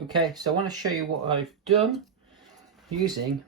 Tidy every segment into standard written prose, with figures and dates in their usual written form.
Okay, so I want to show you what I've done using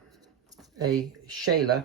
a Schaller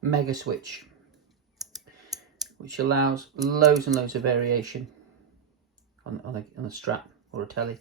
mega switch, which allows loads and loads of variation on a Strat or a telly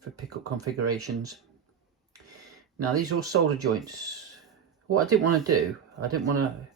for pickup configurations. Now these are all solder joints. What I didn't want to do, I didn't want to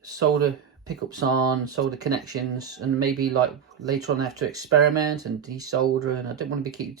solder pickups on, solder connections, and maybe like later on I have to experiment and desolder, and I didn't want to be keep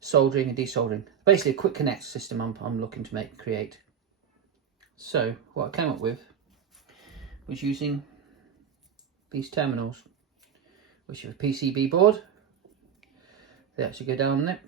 soldering and desoldering. Basically a quick connect system I'm looking to create. So what I came up with was using these terminals, which are a PCB board. They actually go down on it.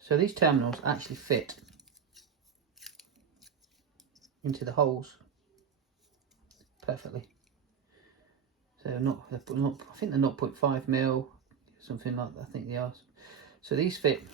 So these terminals actually fit into the holes perfectly. So they're not, I think they're 0.5 mil, something like that. I think they are. So these fit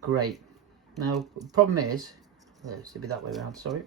great. Now the problem is, let's be that way around. Sorry.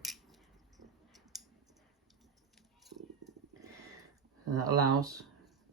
And that allows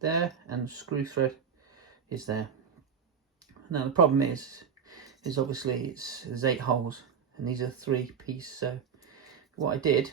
there, and screw thread is there. Now the problem is obviously there's 8 holes and these are 3-piece. So what I did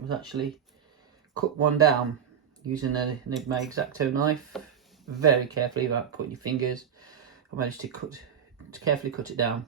was actually cut one down using my X-Acto knife, very carefully without cutting your fingers. I managed to carefully cut it down.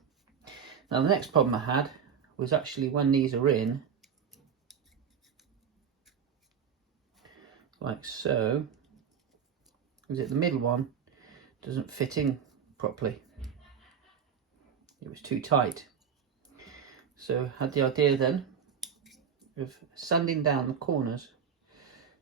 Now the next problem I had was actually when these are in, like so, is it the middle one doesn't fit in properly. It was too tight. So I had the idea then of sanding down the corners,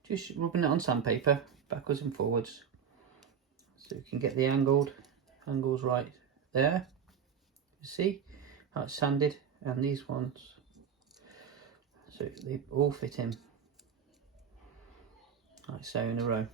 just rubbing it on sandpaper backwards and forwards, so you can get the angles right there. You see how it's sanded, and these ones, so they all fit in like so in a row,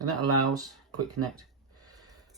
and that allows quick connect.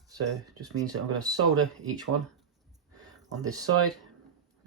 So it just means that I'm going to solder each one on this side,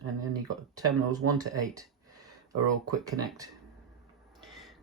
and then you've got terminals 1 to 8 are all quick connect.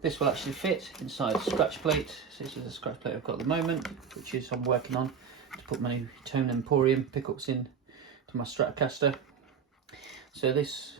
This will actually fit inside the scratch plate. So this is a scratch plate I've got at the moment, which is I'm working on to put my new Tone Emporium pickups in to my Stratocaster. So this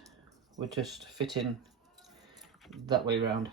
would just fit in that way around.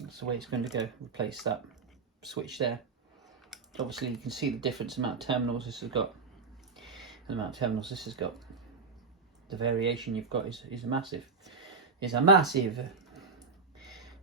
That's the way it's going to go. Replace that switch there. Obviously you can see the difference amount of terminals this has got, and the amount of terminals this has got. The variation you've got is massive.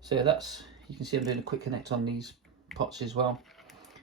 So that's, you can see I'm doing a quick connect on these pots as well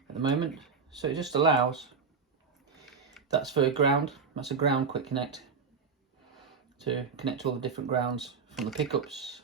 at the moment. So it just allows, that's for a ground, that's a ground quick connect, to connect all the different grounds from the pickups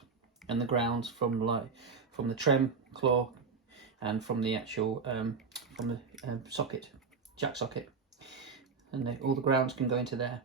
and the grounds from the trem claw and from the actual socket, jack socket, and all the grounds can go into there.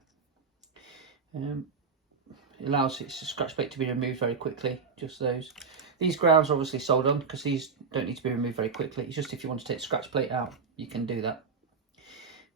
It allows its scratch plate to be removed very quickly. Just those. These grounds are obviously soldered on because these don't need to be removed very quickly. It's just if you want to take the scratch plate out, you can do that.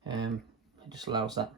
It just allows that.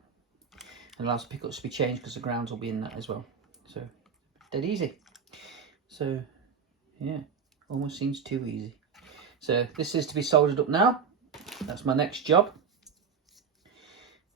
It allows the pickups to be changed because the grounds will be in that as well. So dead easy. So yeah, almost seems too easy. So this is to be soldered up now. That's my next job,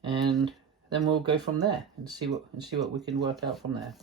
and then we'll go from there and see what we can work out from there.